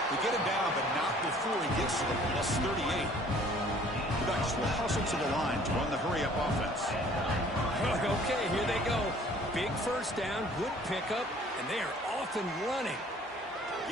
They get him down, but not before he gets to the plus 38. The Ducks will hustle to the line to run the hurry-up offense. Okay, here they go. Big first down, good pickup, and they are off and running.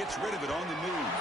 Gets rid of it on the move.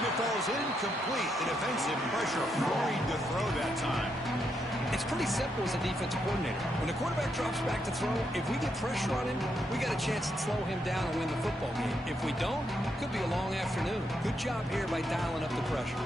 And it falls incomplete. The defensive pressure afraid to throw that time. It's pretty simple as a defensive coordinator. When the quarterback drops back to throw, if we get pressure on him, we got a chance to slow him down and win the football game. If we don't, it could be a long afternoon. Good job here by dialing up the pressure.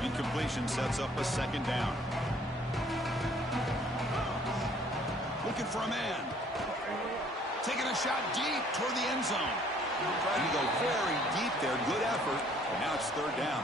Incompletion sets up a second down. Looking for a man. Taking a shot deep toward the end zone. Trying to go very deep there. Good effort. And now it's third down.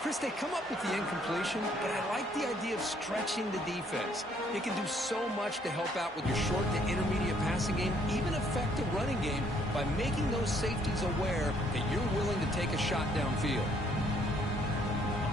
Chris, they come up with the incompletion, but I like the idea of stretching the defense. They can do so much to help out with your short to intermediate passing game, even affect the running game by making those safeties aware that you're willing to take a shot downfield.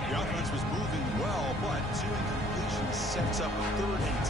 The offense was moving well, but two incompletions sets up a 3rd and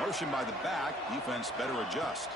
10. Motion by the back. Defense better adjust.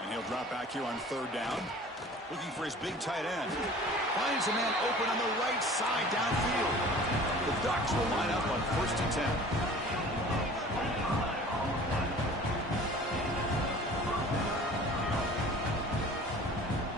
And he'll drop back here on 3rd down. Looking for his big tight end. Finds a man open on the right side downfield. The Ducks will line up on 1st and 10.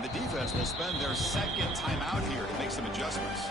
The defense will spend their second timeout here to make some adjustments.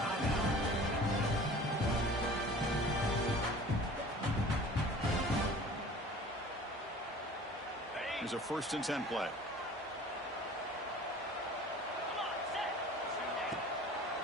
Here's a 1st and 10 play.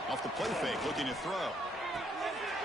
Off the play fake, looking to throw.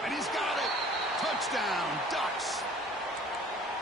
And he's got it! Touchdown, Ducks!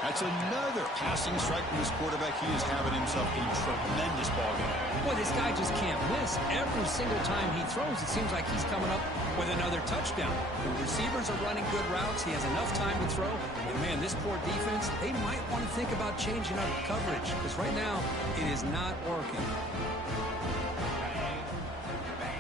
That's another passing strike from this quarterback. He is having himself a tremendous ball game. Boy, this guy just can't miss. Every single time he throws, it seems like he's coming up with another touchdown. The receivers are running good routes. He has enough time to throw. And, man, this poor defense, they might want to think about changing up coverage because right now it is not working.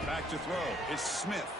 Back to throw. It's Smith.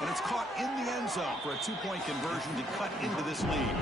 And it's caught in the end zone for a 2-point conversion to cut into this lead.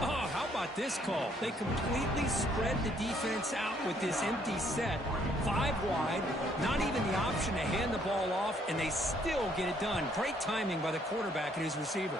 Oh, how about this call? They completely spread the defense out with this empty set. 5 wide, not even the option to hand the ball off, and they still get it done. Great timing by the quarterback and his receiver.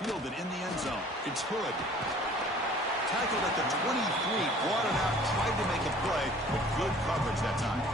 Fielded in the end zone. It's Hood. Tackled at the 23, brought it out, tried to make a play, but good coverage that time.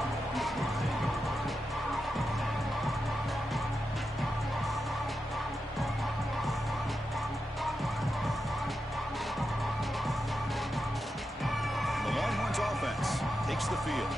The Longhorns offense takes the field.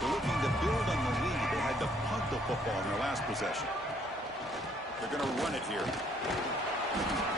They're looking to build on the lead. They had to punt the football in their last possession. They're going to run it here.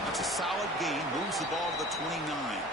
That's a solid gain, moves the ball to the 29.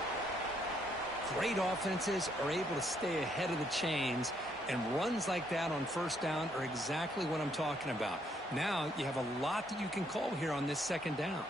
Great offenses are able to stay ahead of the chains, and runs like that on first down are exactly what I'm talking about. Now you have a lot that you can call here on this second down.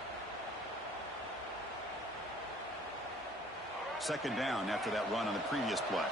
Second down after that run on the previous play.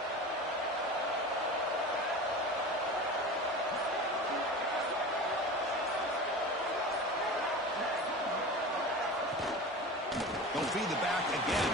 They'll feed the back again.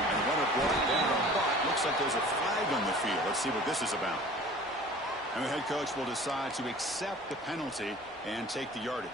And runner brought down, but looks like there's a flag on the field. Let's see what this is about. And the head coach will decide to accept the penalty and take the yardage.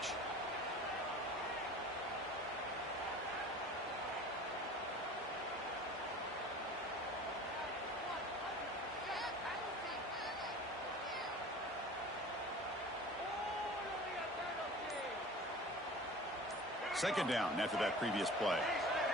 Second down after that previous play.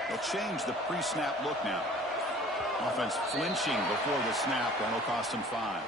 They'll change the pre-snap look now. Offense flinching before the snap. That'll cost him 5.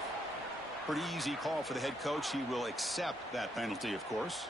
Pretty easy call for the head coach. He will accept that penalty, of course.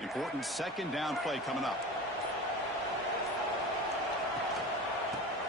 Important second down play coming up.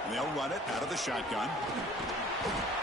And they'll run it out of the shotgun.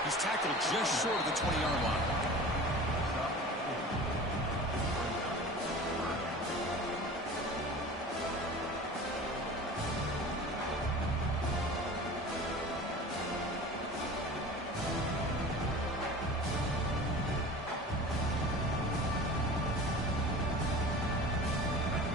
He's tackled just short of the 20-yard line.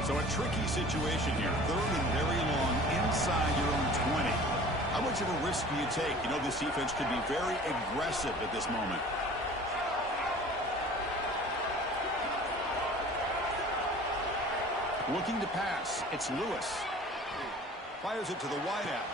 So a tricky situation here. 3rd and very long inside your own 20. How much of a risk do you take? You know, this defense could be very aggressive at this moment. Looking to pass. It's Lewis. Fires it to the wideout.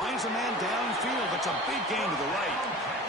Finds a man downfield. It's a big gain to the right.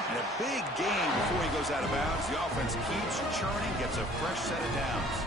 And a big gain before he goes out of bounds. The offense keeps churning, gets a fresh set of downs.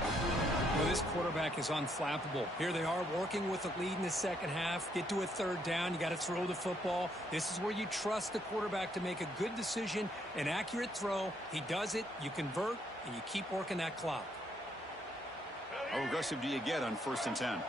Well, this quarterback is unflappable. Here they are working with the lead in the second half. Get to a 3rd down. You got to throw the football. This is where you trust the quarterback to make a good decision, an accurate throw. He does it. You convert, and you keep working that clock. How aggressive do you get on 1st and 10?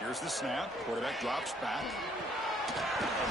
Here's the snap. Quarterback drops back.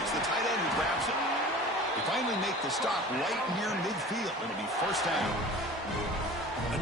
It's the tight end who grabs it. They finally make the stop right near midfield. It'll be 1st down.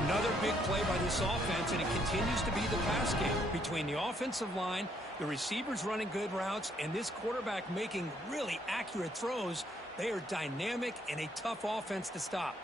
Another big play by this offense, and it continues to be the pass game between the offensive line, the receivers running good routes, and this quarterback making really accurate throws. They are dynamic and a tough offense to stop.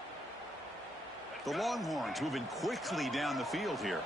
The Longhorns moving quickly down the field here.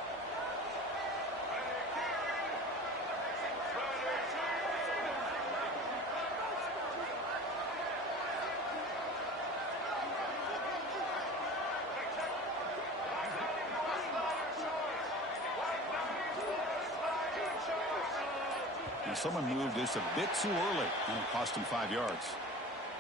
Someone moved this a bit too early, and it cost him 5 yards.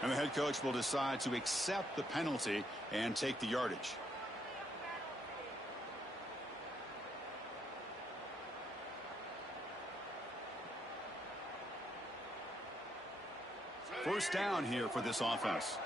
And the head coach will decide to accept the penalty and take the yardage. First down here for this offense.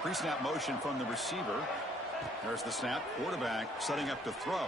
Pre-snap motion from the receiver. There's the snap. Quarterback setting up to throw.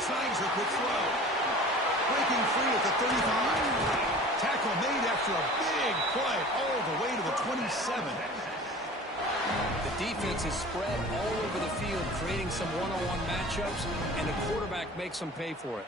Signs a quick throw. Breaking free at the 35. Tackle made after a big play all the way to the 27. The defense is spread all over the field, creating some one-on-one matchups, and the quarterback makes them pay for it.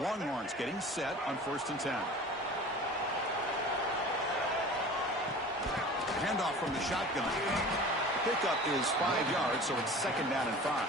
Longhorns getting set on 1st and 10. Handoff from the shotgun. Pickup is 5 yards, so it's 2nd down and 5.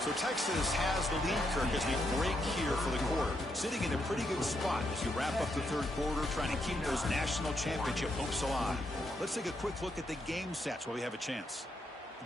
So Texas has the lead, Kirk, as we break here for the quarter. Sitting in a pretty good spot as you wrap up the 3rd quarter, trying to keep those national championship hopes alive. Let's take a quick look at the game sets while we have a chance.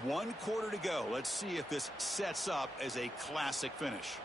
1 quarter to go. Let's see if this sets up as a classic finish.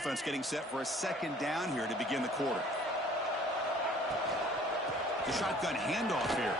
offense getting set for a second down here to begin the quarter. The shotgun handoff here.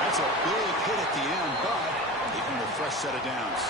That's a big hit at the end, but even with a fresh set of downs.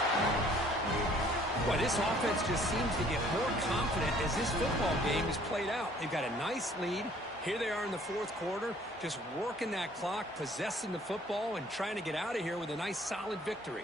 Boy, this offense just seems to get more confident as this football game is played out. They've got a nice lead. Here they are in the fourth quarter, just working that clock, possessing the football, and trying to get out of here with a nice, solid victory.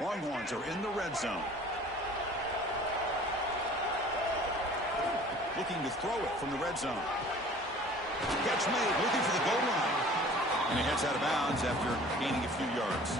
Longhorns are in the red zone. Looking to throw it from the red zone. Catch made, looking for the goal line. And he heads out of bounds after gaining a few yards.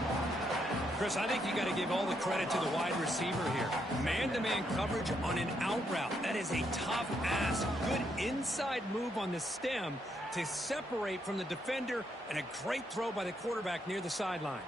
Chris, I think you got to give all the credit to the wide receiver here. Man-to-man coverage on an out route. That is a tough ask. Good inside move on the stem to separate from the defender, and a great throw by the quarterback near the sideline.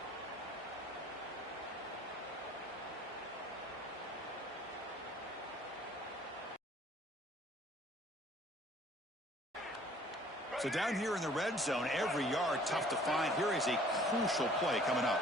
So down here in the red zone, every yard tough to find. Here is a crucial play coming up.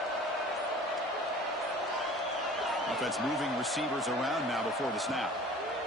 Offense moving receivers around now before the snap.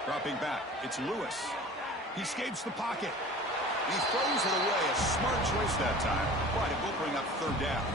Dropping back, it's Lewis. He escapes the pocket. He throws it away. A smart choice that time, but it will bring up third down.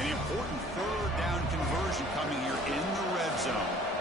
An important third down conversion coming here in the red zone.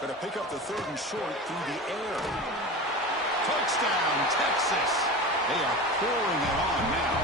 Going to pick up the third and short through the air. Touchdown, Texas. They are pouring it on now.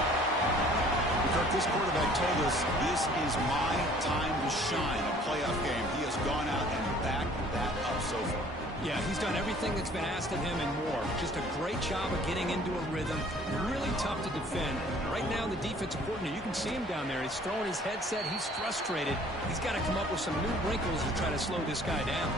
Kirk, this quarterback told us this is my time to shine, a playoff game. He has gone out and backed that up so far. Yeah, he's done everything that's been asked of him and more. Just a great job of getting into a rhythm. Really tough to defend. Right now, the defensive coordinator, you can see him down there. He's throwing his headset. He's frustrated. He's got to come up with some new wrinkles to try to slow this guy down.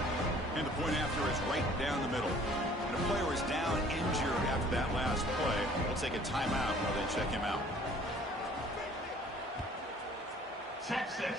And the point after is right down the middle. And the player is down injured after that last play. We'll take a timeout while they check him out. Texas.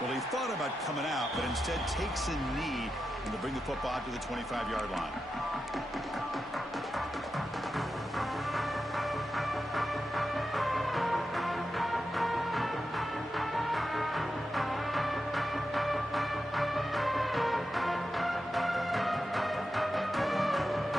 Well, he thought about coming out, but instead takes a knee and to bring the football to the 25-yard line.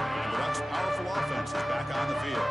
And the Ducks' powerful offense is back on the field.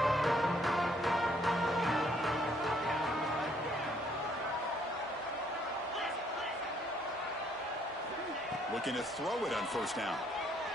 Looking to throw it on first down.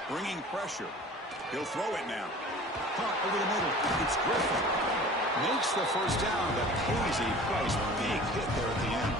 Bringing pressure. He'll throw it now. Caught over the middle. It's Griffin. Makes the first down, but pays a price. Big hit there at the end.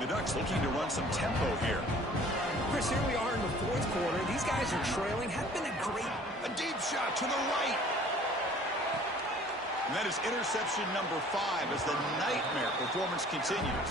The Ducks looking to run some tempo here. Chris, here we are in the fourth quarter. These guys are trailing. Have been A deep shot to the right. And that is interception number 5 as the nightmare performance continues.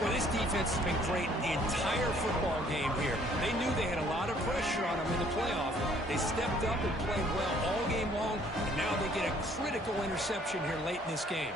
Well, this defense has been great the entire football game here. They knew they had a lot of pressure on them in the playoff. They stepped up and played well all game long, and now they get a critical interception here late in this game.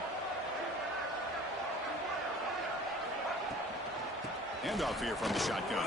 Handoff here from the shotgun.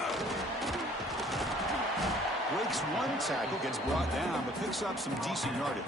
Breaks one tackle, gets brought down, but picks up some decent yardage.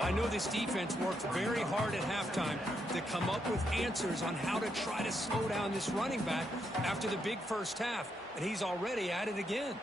I know this defense worked very hard at halftime to come up with answers on how to try to slow down this running back after the big first half, and he's already at it again.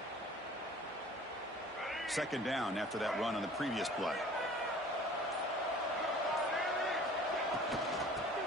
Second down after that run on the previous play.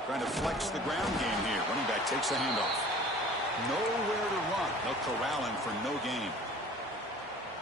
Trying to flex the ground game here. Running back takes the handoff. Nowhere to run. They'll corral him for no gain.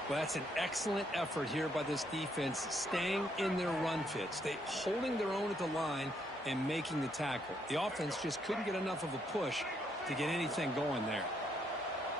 Well, that's an excellent effort here by this defense, staying in their run fits. They holding their own at the line and making the tackle. The offense just couldn't get enough of a push to get anything going there.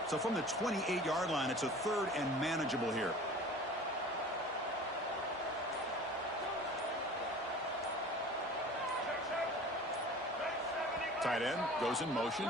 So from the 28-yard line, it's a third and manageable here. Tight end goes in motion.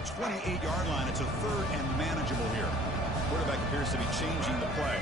the 28-yard line. It's a third and manageable here. Quarterback appears to be changing the play.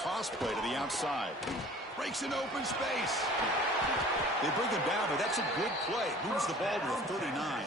Toss play to the outside. Breaks an open space. They bring him down, but that's a good play. Moves the ball to a 39.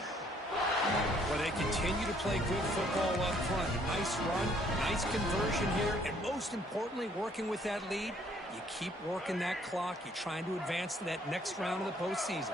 Well, they continue to play good football up front. Nice run, nice conversion here, and most importantly, working with that lead, you keep working that clock. You're trying to advance to that next round of the postseason.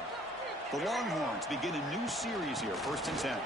The Longhorns begin a new series here, 1st and 10.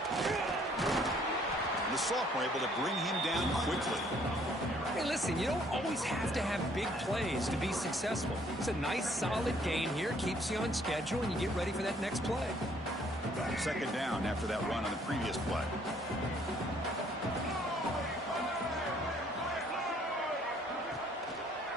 The sophomore able to bring him down quickly. Hey, listen, you don't always have to have big plays to be successful. It's a nice, solid gain here, keeps you on schedule, and you get ready for that next play. 2nd down after that run on the previous play.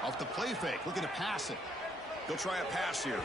Off the play fake, looking to pass it. He'll try a pass here.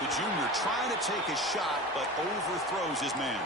The junior trying to take a shot, but overthrows his man.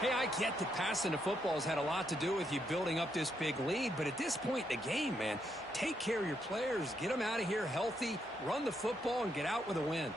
Hey, I get that passing the football has had a lot to do with you building up this big lead, but at this point in the game, man, take care of your players, get them out of here healthy, run the football, and get out with a win.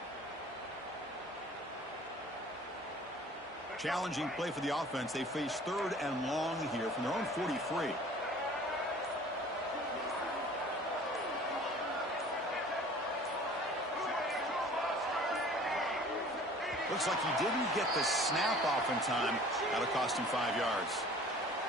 Challenging play for the offense. They face 3rd and long here from their own 43. Looks like he didn't get the snap off in time. That'll cost him 5 yards.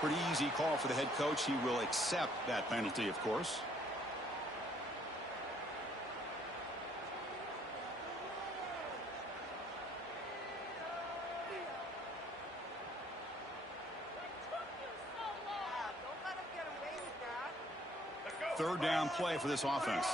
Pretty easy call for the head coach. He will accept that penalty, of course. Third down play for this offense.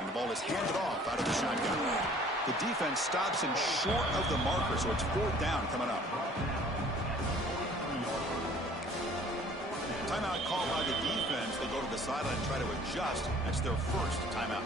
And the ball is handed off out of the shotgun. The defense stops him short of the marker, so it's 4th down coming up. Timeout called by the defense. They go to the sideline and try to adjust. That's their first timeout.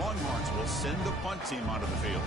Longhorns will send the punt team onto the field.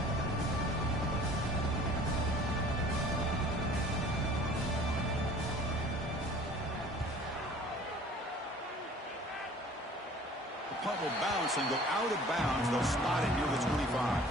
Punt will bounce and go out of bounds. They'll spot it near the 25.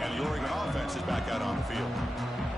And the Oregon offense is back out on the field.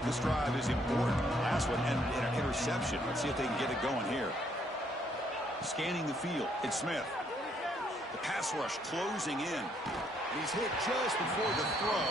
This drive is important. Last one ended in an interception. Let's see if they can get it going here. Scanning the field, it's Smith. The pass rush closing in. He's hit just before the throw.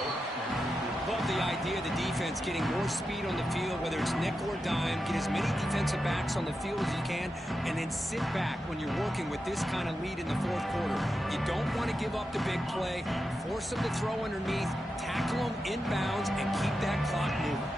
Love the idea of the defense getting more speed on the field, whether it's nickel or dime. Get as many defensive backs on the field as you can, and then sit back when you're working with this kind of lead in the 4th quarter. You don't want to give up the big play. Force them to throw underneath, tackle them inbounds, and keep that clock moving.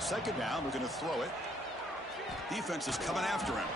2nd down, we're going to throw it. Defense is coming after him.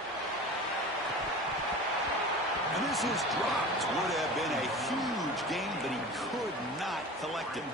And this is dropped. Would have been a huge gain, but he could not collect it.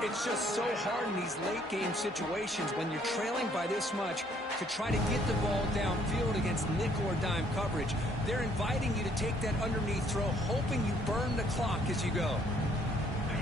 It's just so hard in these late-game situations when you're trailing by this much to try to get the ball downfield against nickel or dime coverage. They're inviting you to take that underneath throw, hoping you burn the clock as you go.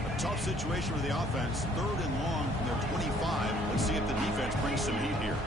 A tough situation for the offense. 3rd and long from their 25. Let's see if the defense brings some heat here.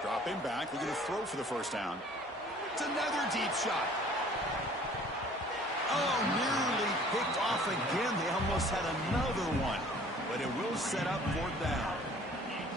Dropping back, looking to throw for the 1st down. It's another deep shot. Oh, nearly picked off again. They almost had another one. But it will set up 4th down.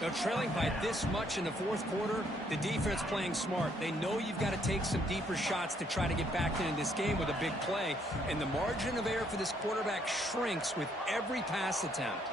Now, trailing by this much in the 4th quarter, the defense playing smart. They know you've got to take some deeper shots to try to get back into this game with a big play. And the margin of error for this quarterback shrinks with every pass attempt.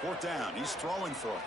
4th down. He's throwing for it.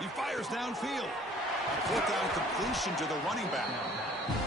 He fires downfield. 4th down completion to the running back.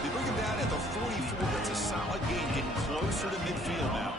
They bring him down at the 44. That's a solid gain. Getting closer to midfield now.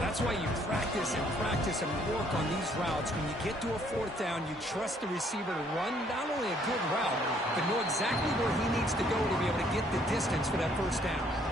That's why you practice and work on these routes. When you get to a 4th down, you trust the receiver to run not only a good route, but know exactly where he needs to go to be able to get the distance for that 1st down.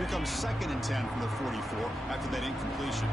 Here comes 2nd and 10 from the 44 after that incompletion.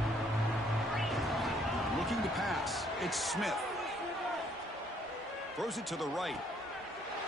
Looking to pass. It's Smith. Throws it to the right.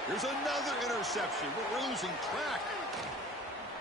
Here's another interception. We're losing track.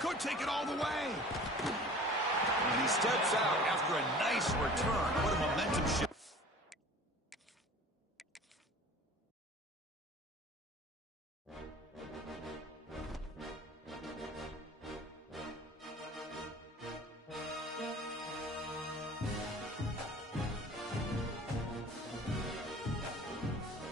Could take it all the way. And he steps out after a nice return.